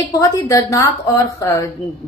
एक बहुत ही दर्दनाक और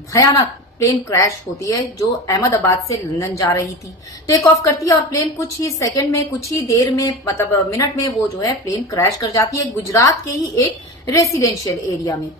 भयानक प्लेन क्रैश होती है जो अहमदाबाद से लंदन जा रही थी। टेक ऑफ करती है और प्लेन कुछ ही सेकंड में, कुछ ही देर में, मतलब मिनट में वो जो है प्लेन क्रैश कर जाती है गुजरात के ही एक रेसिडेंशियल एरिया में।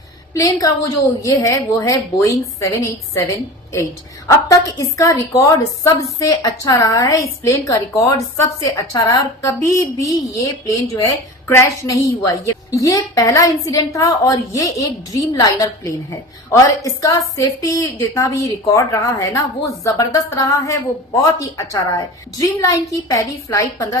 प्लेन का वो जो ये है वो है बोइंग 7878। अब तक इसका रिकॉर्ड सबसे अच्छा रहा है। इस प्लेन का रिकॉर्ड सबसे अच्छा रहा और कभी भी ये प्लेन जो है क्रैश नहीं हुआ। ये पहला इंसिडेंट था और ये एक ड्रीम लाइनर प्लेन है और इसका सेफ्टी जितना भी रिकॉर्ड रहा है ना वो जबरदस्त रहा है, वो बहुत ही अच्छा रहा है। ड्रीम लाइन की पहली फ्लाइट 15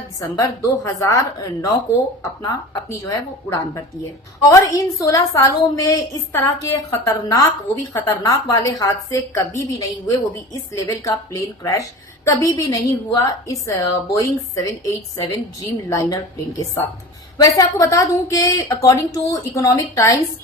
दिसंबर 2009 को अपनी जो है वो उड़ान भरती है और इन 16 सालों में इस तरह के खतरनाक, वो भी खतरनाक वाले हादसे कभी भी नहीं हुए, वो भी इस लेवल का प्लेन क्रैश कभी भी नहीं हुआ इस बोइंग 787 ड्रीम लाइनर प्लेन के साथ। वैसे आपको बता दूं कि according to Economic Times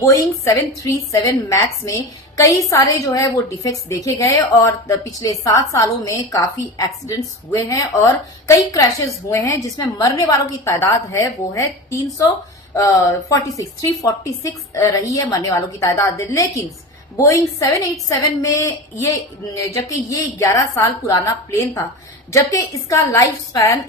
Boeing 737 max में कई सारे जो है वो डिफेक्ट्स देखे गए और पिछले 7 सालों में काफी एक्सीडेंट्स हुए हैं और कई क्रैशेस हुए हैं जिसमें मरने वालों की तादाद है वो है 346 रही है मरने वालों की तादाद। लेकिन बोइंग 787 में ये, जबकि ये 11 साल पुराना प्लेन था, जबकि इसका लाइफ स्पैन,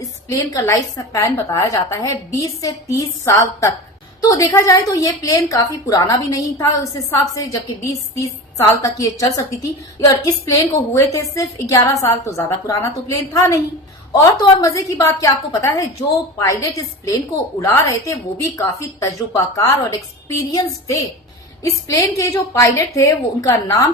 इस प्लेन का लाइफ स्पैन बताया जाता है 20 से 30 साल तक। तो देखा जाए तो ये प्लेन काफी पुराना भी नहीं था उस हिसाब से, जबकि 20-30 साल तक ये चल सकती थी और इस प्लेन को हुए थे सिर्फ 11 साल, तो ज्यादा पुराना तो प्लेन था नहीं। और तो और मजे की बात क्या आपको पता है, जो पायलट इस प्लेन को उड़ा रहे थे वो भी काफी तजुर्बाकार और एक्सपीरियंस थे। इस प्लेन के जो पायलट थे वो, उनका नाम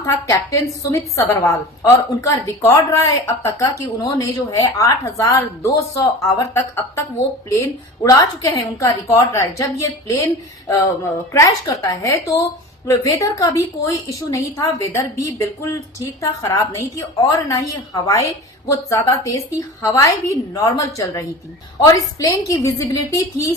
था कैप्टन सुमित सबरवाल और उनका रिकॉर्ड रहा है अब तक का कि उन्होंने जो है 8200 आवर तक अब तक वो प्लेन उड़ा चुके हैं, उनका रिकॉर्ड रहा है। जब ये प्लेन क्रैश करता है तो वेदर का भी कोई इशू नहीं था, वेदर भी बिल्कुल ठीक था, खराब नहीं थी और ना ही हवाएं वो ज्यादा तेज थी, हवाएं भी नॉर्मल चल रही थी और इस प्लेन की विजिबिलिटी थी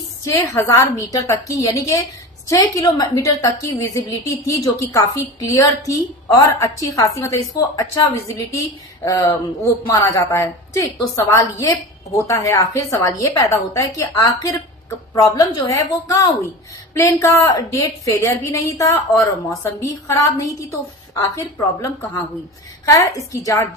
6000 मीटर तक की, यानी कि 6 किलोमीटर तक की विजिबिलिटी थी जो कि काफी क्लियर थी और अच्छी खासी, मतलब इसको अच्छा विजिबिलिटी वो माना जाता है। ठीक, तो सवाल ये होता है, आखिर सवाल ये पैदा होता है कि आखिर प्रॉब्लम जो है वो कहाँ हुई। प्लेन का डेट फेलियर भी नहीं था और मौसम भी खराब नहीं थी, तो आखिर प्रॉब्लम कहाँ हुई। खैर, इसकी जांच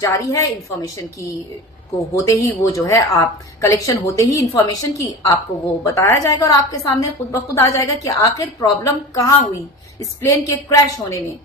जारी है। इंफॉर्मेशन की को होते ही वो जो है आप कलेक्शन होते ही इंफॉर्मेशन की आपको वो बताया जाएगा और आपके सामने खुद ब खुद आ जाएगा कि आखिर प्रॉब्लम कहाँ हुई इस प्लेन के क्रैश होने में।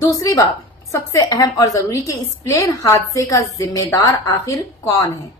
दूसरी बात सबसे अहम और जरूरी कि इस प्लेन हादसे का जिम्मेदार आखिर कौन है,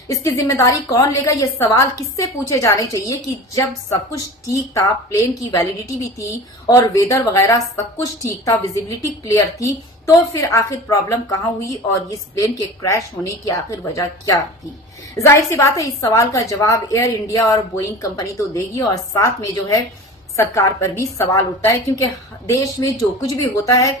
इसकी जिम्मेदारी कौन लेगा, ये सवाल किससे पूछे जाने चाहिए कि जब सब कुछ ठीक था, प्लेन की वैलिडिटी भी थी और वेदर वगैरह सब कुछ ठीक था, विजिबिलिटी क्लियर थी, तो फिर आखिर प्रॉब्लम कहाँ हुई और इस प्लेन के क्रैश होने की आखिर वजह क्या थी। जाहिर सी बात है इस सवाल का जवाब एयर इंडिया और बोइंग कंपनी तो देगी और साथ में जो है सरकार पर भी सवाल उठता है, क्योंकि देश में जो कुछ भी होता है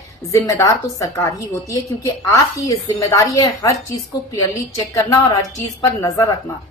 जिम्मेदार तो सरकार ही होती है, क्योंकि आपकी ये जिम्मेदारी है हर चीज को क्लियरली चेक करना और हर चीज पर नजर रखना,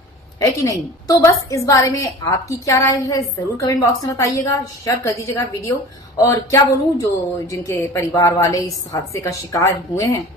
है कि नहीं। तो बस इस बारे में आपकी क्या राय है जरूर कमेंट बॉक्स में बताइएगा, शेयर कर दीजिएगा वीडियो। और क्या बोलूं, जो जिनके परिवार वाले इस हादसे का शिकार हुए हैं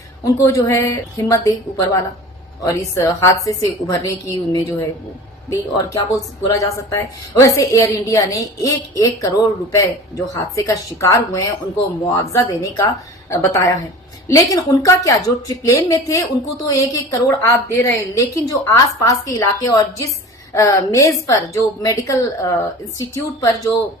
उनको जो है हिम्मत दे ऊपर वाला और इस हादसे से उभरने की उनमें जो है वो दे, और क्या बोला जा सकता है। वैसे एयर इंडिया ने 1 करोड़ रुपए जो हादसे का शिकार हुए हैं उनको मुआवजा देने का बताया है, लेकिन उनका क्या, जो ट्रिप्लेन में थे उनको तो 1 करोड़ आप दे रहे हैं, लेकिन जो आसपास के इलाके और जिस मेज पर, जो मेडिकल इंस्टीट्यूट पर जो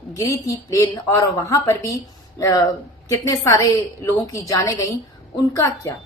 गिरी थी प्लेन और वहां पर भी कितने सारे लोगों की जाने गई, उनका क्या।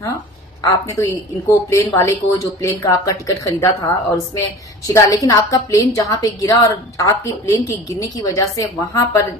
हाँ, आपने तो इनको, प्लेन वाले को, जो प्लेन का आपका टिकट खरीदा था और उसमें शिकार, लेकिन आपका प्लेन जहां पे गिरा और आपके प्लेन के गिरने की वजह से वहां पर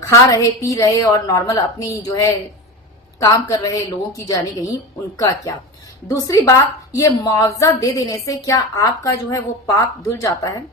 खा रहे, पी रहे और नॉर्मल अपनी जो है काम कर रहे लोगों की जाने गई, उनका क्या। दूसरी बात, ये मुआवजा दे देने से क्या आपका जो है वो पाप धुल जाता है,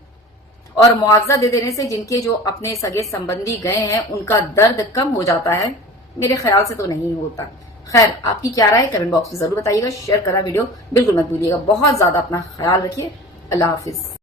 और मुआवजा दे देने से जिनके जो अपने सगे संबंधी गए हैं उनका दर्द कम हो जाता है, मेरे ख्याल से तो नहीं होता। खैर, आपकी क्या राय कमेंट बॉक्स में जरूर बताइएगा, शेयर करना वीडियो बिल्कुल मत भूलिएगा। बहुत ज्यादा अपना ख्याल रखिए। अल्लाह हाफिज।